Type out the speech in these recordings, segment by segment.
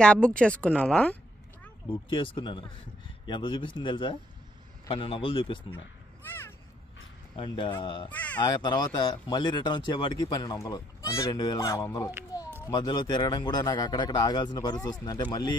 Cab book చేసుకున్నావా? Book చేసుకున్నాను. ఎంత చూపిస్తుంది తెలుసా? 1200 చూపిస్తుంది. అండ్ ఆ తర్వాత మళ్ళీ రిటర్న్ వచ్చేవాడికి 1200, అంటే 2400. మధ్యలో తిరగడం కూడా నాకు అక్కడక్కడ ఆగాల్సిన పరిస్థితి వస్తుంది. అంటే మళ్ళీ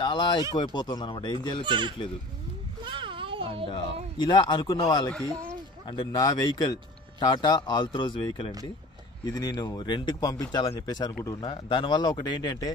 చాలా ఎక్కువైపోతుంది అనమాట. ఏం చేయాలో తెలియట్లేదు. అండ్ ఇలా అనుకున్న వాళ్ళకి అంటే నా వెహికల్ టాటా ఆల్త్రోజ్ వెహికల్ అండి. ఇది నేను రెంట్కి పంపించాలని చెప్పేసి అనుకుంటున్నా. దానివల్ల ఒకటి ఏంటంటే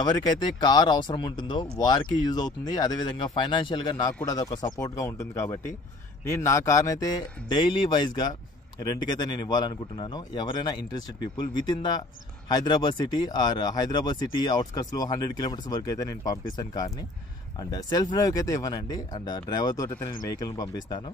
ఎవరికైతే కార్ అవసరం ఉంటుందో వారికి యూజ్ అవుతుంది. అదేవిధంగా ఫైనాన్షియల్గా నాకు కూడా అదొక సపోర్ట్గా ఉంటుంది. కాబట్టి నేను నా కార్ని అయితే డైలీ వైజ్గా రెంట్కి అయితే నేను ఇవ్వాలనుకుంటున్నాను. ఎవరైనా interested people with in the Hyderabad city or Hyderabad city అవుట్స్కట్స్లో 100 కిలోమీటర్స్ వరకు అయితే నేను పంపిస్తాను కార్ని. అండ్ సెల్ఫ్ డ్రైవ్కి అయితే ఇవ్వనండి. అండ్ డ్రైవర్తో అయితే నేను వెహికల్ని పంపిస్తాను.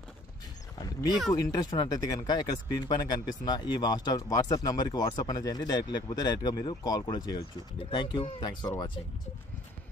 అండ్ మీకు ఇంట్రెస్ట్ ఉన్నట్టయితే కనుక ఇక్కడ స్క్రీన్ పైన కనిపిస్తున్న ఈ వాట్సాప్ నెంబర్కి వాట్సాప్ అనేది చేయండి. లేకపోతే డైరెక్ట్గా మీరు కాల్ కూడా చేయవచ్చు. Thanks for watching.